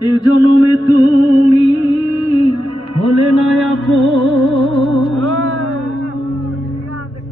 এ জনমে তুমি হলে না আপন,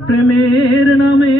প্রেমের নামে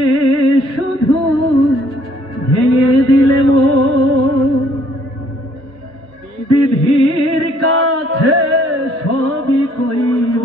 শুধু ভেঙে দিলে মন। বিধির কাছে সবই কইব,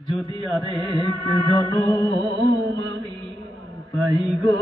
যদি আরেক জনম আমি পাই গো,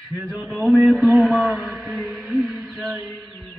সে জনমে তোমাকে চাইব।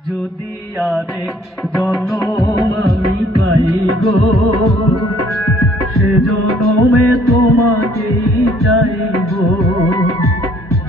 যদি আরেক জনম আমি পাই গো, সে জনমে তোমাকেই চাইব।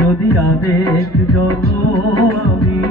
যদি আরেক জনম আমি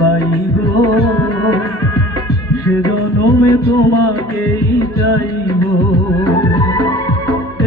পাই গো, সে জনমে তোমাকেই চাইব।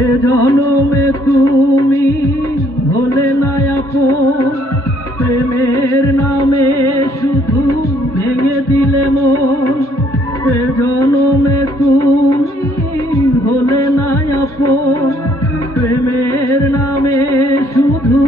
এ জনমে তুমি হলে না আপন, প্রেমের নামে শুধু ভেঙে দিলে মন। এ জনমে তুমি হলে না আপন, প্রেমের নামে শুধু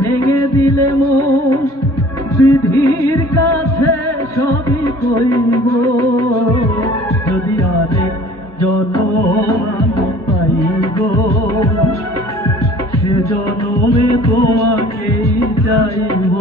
ভেঙে দিলে মন। বিধির কাছে সবই কইব, যদি আরেক জনম আমি পাই গো, সে জনমে তোমাকেই চাইব।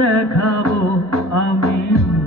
দেখাবো আমি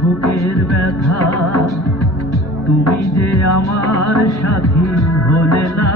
বুকের ব্যথা, তুমি যে আমার সাথী হলে না।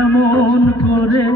এমন করে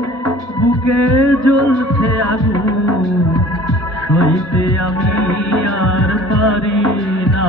বুকে জ্বলছে আগুন, সইতে আমি আর পারি না।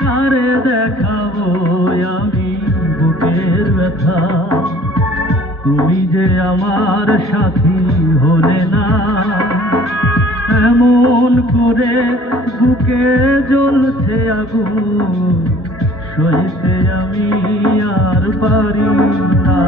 কারে দেখাবো আমি বুকের ব্যথা, তুমি যে আমার সাথী হলে না। এমন করে বুকে জ্বলছে আগুন, সইতে আমি আর পারি না।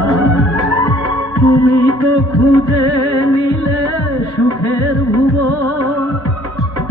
তুমি তো খুঁজে নিলে সুখের ভুবন,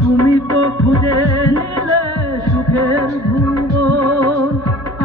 তুমি তো খুঁজে নিলে সুখের ভুবন।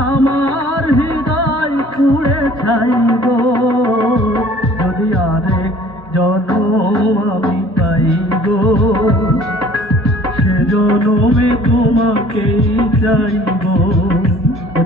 আমার হৃদয় পুড়ে ছাইব, যদি আরেক জনম আমি পাই গো, সে জনমে তোমাকেই চাইব।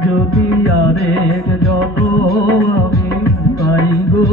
যদি আরেক জনম আমি পাই গো,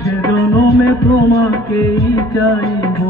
সে জনমে তোমাকেই চাইব।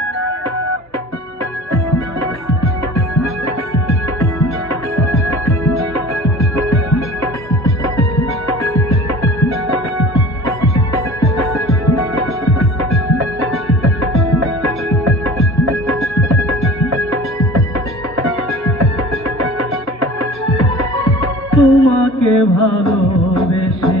তোমাকে ভালোবেসে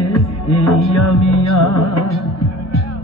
এই আমি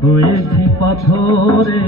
হয়েছি পাথরে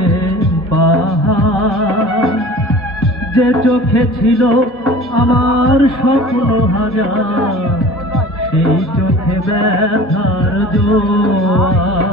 পাহাড়। যে চোখে ছিল আমার স্বপ্ন হাজার, সেই চোখে ব্যথার জোয়ার।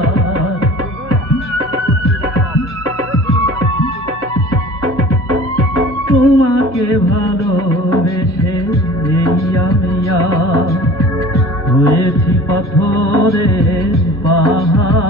তোমাকে ভালোবেসে এই আমি হয়েছি পাথরে পাহাড়।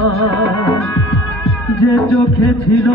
যে চোখে ছিল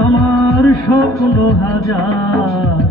আমার স্বপ্ন হাজার,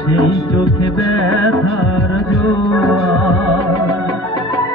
সেই চোখে ব্যথার জোয়ার।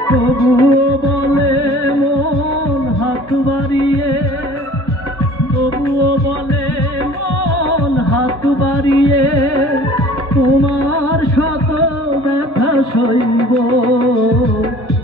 তবুও বলে মন হাত বাড়িয়ে, তবুও বলে মন হাত বাড়িয়ে, তোমার শত ব্যথা সইব,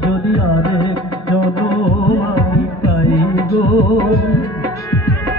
যদি আরেক জনম আমি পাইব,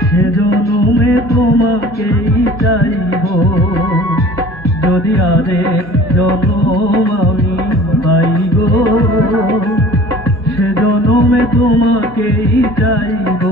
সে জনমে তোমাকেই চাইব, যদি আরেক জনম আমি পাইব, সে জনমে তোমাকেই চাইব।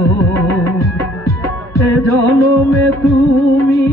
এ জনমে তুমি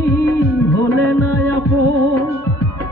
হলে না আপন,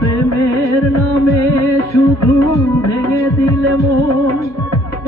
প্রেমের নামে শুধু ভেঙে দিলে মন।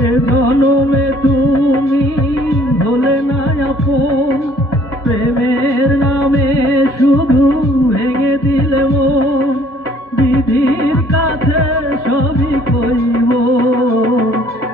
এ জনমে তুমি হলে না আপন, প্রেমের নামে শুধু ভেঙে দিলে মন। বিধির কাছে সবই কইব,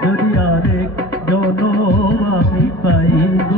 যদি আরেক জনম আমি পাইব,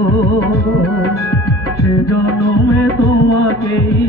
সে জনমে তোমাকেই